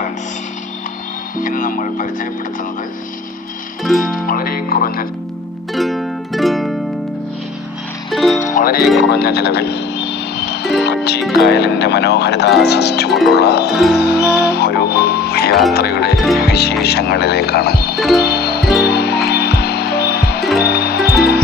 Friends, ഇന്ന് നമ്മൾ പരിചയപ്പെടുത്തുന്നത് വളരെ കുറഞ്ഞ ചിലവിൽ കൊച്ചി കായലിൻ്റെ മനോഹാരിത ആസ്വദിച്ചുകൊണ്ടുള്ള ഒരു യാത്രയുടെ വിശേഷങ്ങളിലേക്കാണ്.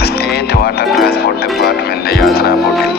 സ്റ്റേറ്റ് വാട്ടർ ട്രാൻസ്പോർട്ട് ഡിപ്പാർട്ട്മെന്റ് യാത്രാ ബോട്ടിൽ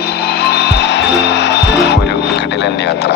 ഒരു കിടിലൻ യാത്ര.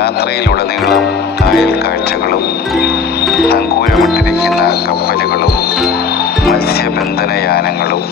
യാത്രയിലുടനീളം കായൽ കാഴ്ചകളും നങ്കൂരമിട്ടിരിക്കുന്ന കപ്പലുകളും മത്സ്യബന്ധനയാനങ്ങളും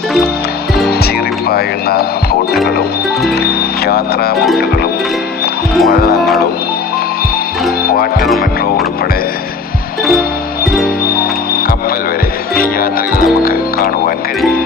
ചീറിപ്പായുന്ന ബോട്ടുകളും യാത്രാ ബോട്ടുകളും വള്ളങ്ങളും വാട്ടർ മെട്രോ ഉൾപ്പെടെ കപ്പൽ വരെ ഈ യാത്രയിൽ നമുക്ക് കാണുവാൻ കഴിയും.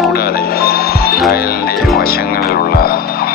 കൂടാതെ കായലിൻ്റെ വശങ്ങളിലുള്ള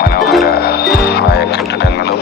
മനോഹരമായ കെട്ടിടങ്ങളും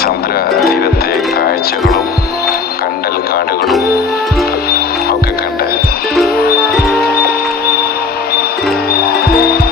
സമുദ്ര തീരത്തെ കാഴ്ചകളും കണ്ടൽ കാടുകളും ഒക്കെ കണ്ട്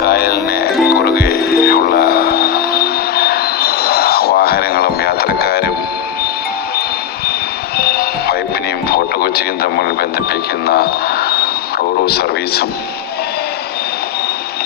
കായലിന് കുറുകെയുള്ള വാഹനങ്ങളും യാത്രക്കാരും വൈപ്പിനെയും ഫോർട്ട് കൊച്ചിയും തമ്മിൽ ബന്ധിപ്പിക്കുന്ന റോറോ സർവീസും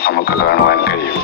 നമുക്ക് കാണുവാൻ കഴിയും.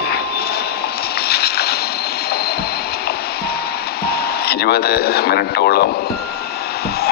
20 മിനിറ്റോളം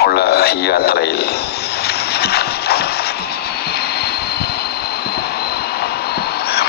ഉള്ള ഈ യാത്രയിൽ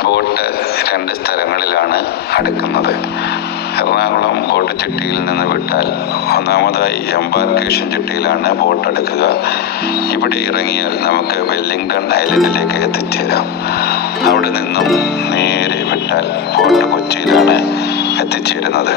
ബോട്ട് 2 സ്ഥലങ്ങളിലാണ് അടുക്കുന്നത്. എറണാകുളം ബോട്ട് ചിട്ടിയിൽ നിന്ന് വിട്ടാൽ ഒന്നാമതായി എംബാർക്കേഷൻ ചിട്ടിയിലാണ് ബോട്ട് അടുക്കുക. ഇവിടെ ഇറങ്ങിയാൽ നമുക്ക് വെല്ലിംഗ്ടൺ ഐലൻഡിലേക്ക് എത്തിച്ചേരാം. അവിടെ നിന്നും നേരെ വിട്ടാൽ ഫോർട്ട് കൊച്ചിയിലാണ് എത്തിച്ചേരുന്നത്.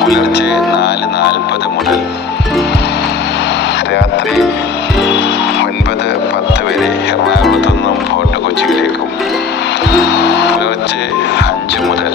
പുലർച്ചെ 4:40 മുതൽ രാത്രി 9:10 വരെ എറണാകുളത്തു നിന്നും ഫോർട്ട് കൊച്ചിയിലേക്കും, പുലർച്ചെ 5 മുതൽ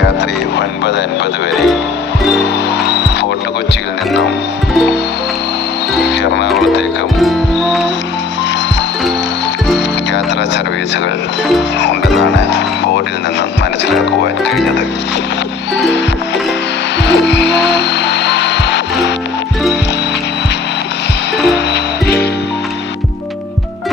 രാത്രി 9:50 വരെ ഫോർട്ട് കൊച്ചിയിൽ നിന്നും എറണാകുളത്തേക്കും യാത്രാ സർവീസുകൾ ഉണ്ടെന്നാണ് ബോർഡിൽ നിന്നും മനസ്സിലാക്കുവാൻ കഴിഞ്ഞത്.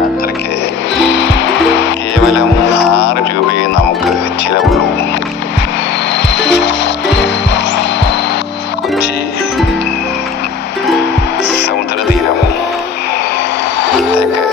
യാത്രയ്ക്ക് കേവലം 6 രൂപയെ നമുക്ക് ചിലവുള്ളൂ. കൊച്ചി സമുദ്രതീരം ത്തേക്ക്